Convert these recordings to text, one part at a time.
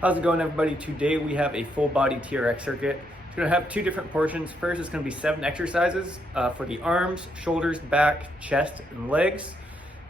How's it going, everybody? Today we have a full body TRX circuit. It's going to have two different portions. First, it's going to be 7 exercises for the arms, shoulders, back, chest, and legs.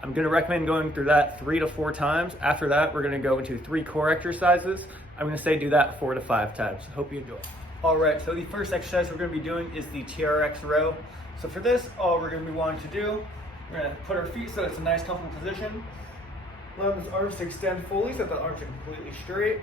I'm going to recommend going through that 3 to 4 times. After that, we're going to go into 3 core exercises. I'm going to say do that 4 to 5 times. Hope you enjoy. All right, so the first exercise we're going to be doing is the TRX row. So for this, all we're going to be wanting to do, we're going to put our feet so it's a nice comfortable position. Allow those arms to extend fully so that the arms are completely straight.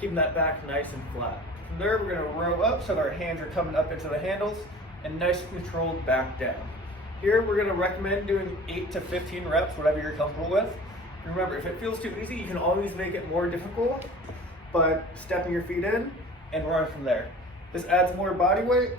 Keeping that back nice and flat. From there, we're going to row up so that our hands are coming up into the handles and nice and controlled back down. Here, we're going to recommend doing 8 to 15 reps, whatever you're comfortable with. Remember, if it feels too easy, you can always make it more difficult by stepping your feet in and run from there. This adds more body weight,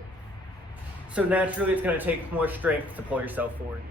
so naturally it's going to take more strength to pull yourself forward.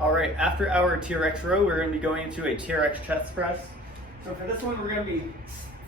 All right, after our TRX row, we're going to be going into a TRX chest press. So for this one, we're going to be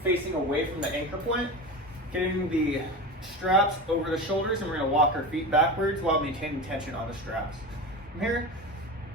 facing away from the anchor point, getting the straps over the shoulders, and we're going to walk our feet backwards while maintaining tension on the straps. From here,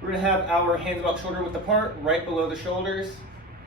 we're going to have our hands about shoulder width apart, right below the shoulders.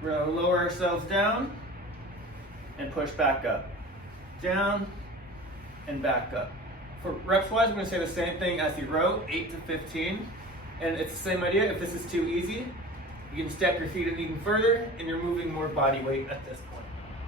We're going to lower ourselves down and push back up. Down and back up. For reps wise, we're going to say the same thing as the row, 8 to 15. And it's the same idea. If this is too easy, you can step your feet in even further, and you're moving more body weight at this point.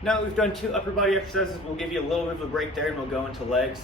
Now that we've done 2 upper body exercises, we'll give you a little bit of a break there and we'll go into legs.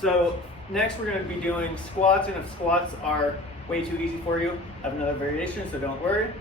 So next we're going to be doing squats, and if squats are way too easy for you, I have another variation, so don't worry.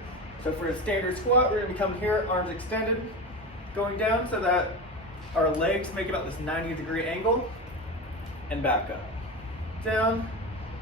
So for a standard squat, we're going to be coming here, arms extended, going down so that our legs make about this 90-degree angle, and back up. Down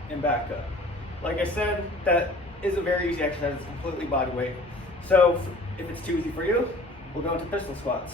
and back up. Like I said, that is a very easy exercise. It's completely body weight. So if it's too easy for you, we'll go into pistol squats.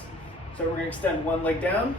So we're going to extend one leg down,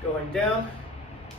going down,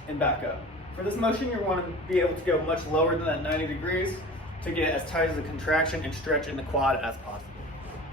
and back up. For this motion, you want to be able to go much lower than that 90 degrees to get as tight as a contraction and stretch in the quad as possible.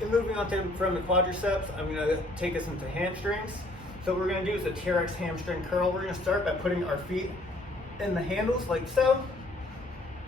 And moving on from the quadriceps, I'm going to take us into hamstrings. So what we're going to do is a TRX Hamstring Curl. We're going to start by putting our feet in the handles like so,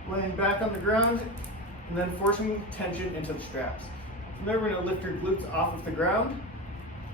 laying back on the ground, and then forcing tension into the straps. From there, we're going to lift your glutes off of the ground,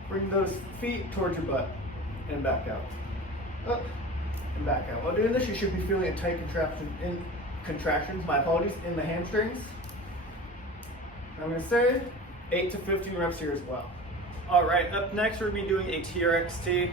bring those feet towards your butt, and back out. Up, and back out. While doing this, you should be feeling a tight contractions, my apologies, in the hamstrings. I'm going to say 8 to 15 reps here as well. All right, up next, we're going to be doing a TRX T.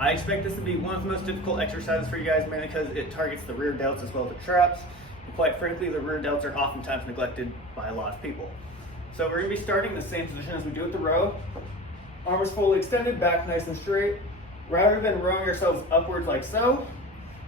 I expect this to be one of the most difficult exercises for you guys, mainly because it targets the rear delts as well as the traps. And quite frankly, the rear delts are oftentimes neglected by a lot of people. So we're going to be starting in the same position as we do with the row. Arms fully extended, back nice and straight. Rather than rowing ourselves upwards like so,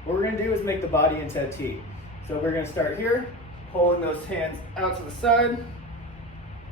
what we're going to do is make the body into a T. So we're going to start here, pulling those hands out to the side,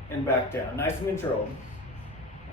and back down. Nice and controlled.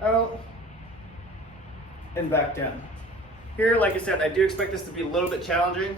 Out, and back down. Here, like I said, I do expect this to be a little bit challenging,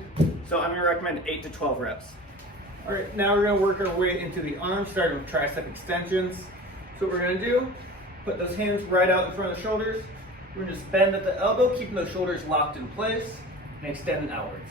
so I'm going to recommend 8 to 12 reps. All right, now we're going to work our way into the arms, starting with tricep extensions. So what we're going to do, put those hands right out in front of the shoulders. We're going to just bend at the elbow, keeping those shoulders locked in place, and extending outwards.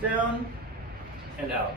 Down and out.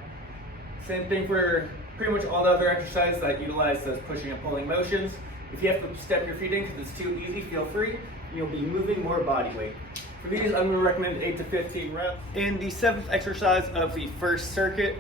Same thing for pretty much all the other exercises that utilize those pushing and pulling motions. If you have to step your feet in because it's too easy, feel free. You'll be moving more body weight. For these, I'm going to recommend 8 to 15 reps. And the 7th exercise of the first circuit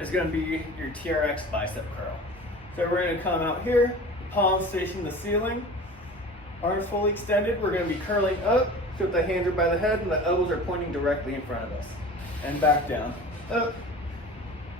is going to be your TRX Bicep Curl. So we're going to come out here, palms facing the ceiling, arms fully extended. We're going to be curling up so that the hands are by the head and the elbows are pointing directly in front of us. And back down, up,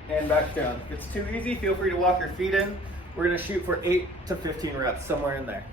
and back down. If it's too easy, feel free to walk your feet in. We're going to shoot for 8 to 15 reps, somewhere in there.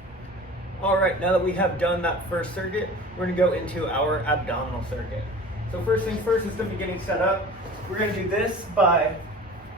All right, now that we have done that first circuit, we're going to go into our abdominal circuit. So first things first is going to be getting set up. We're going to do this by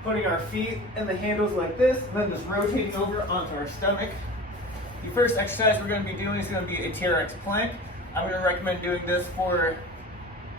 putting our feet in the handles like this, and then just rotating over onto our stomach. The first exercise we're going to be doing is going to be a TRX Plank. I'm going to recommend doing this for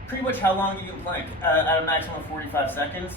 pretty much how long you can plank, at a maximum of 45 seconds.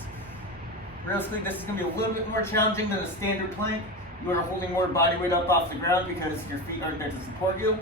Realistically, this is going to be a little bit more challenging than a standard plank. You are holding more body weight up off the ground because your feet aren't there to support you.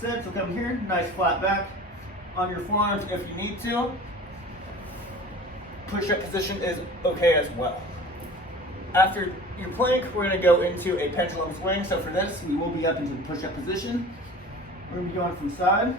So come here, nice flat back on your forearms if you need to. Push-up position is okay as well. After your plank, we're going to go into a pendulum swing. So for this, we will be up into the push-up position. We're gonna be going from side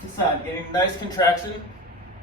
to side, getting nice contraction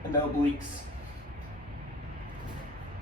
in the obliques.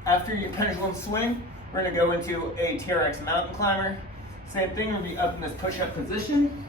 After your pendulum swing, we're gonna go into a TRX Mountain Climber. Same thing, we'll be up in this push-up position,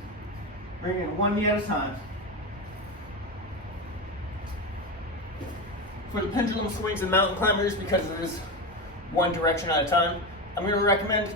bringing one knee at a time. For the pendulum swings and mountain climbers, because it is one direction at a time, I'm going to recommend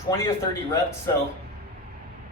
20 to 30 reps, so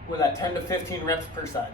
we're at 10 to 15 reps per side.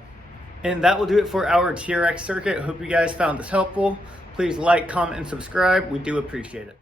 And that will do it for our TRX circuit. Hope you guys found this helpful. Please like, comment, and subscribe. We do appreciate it.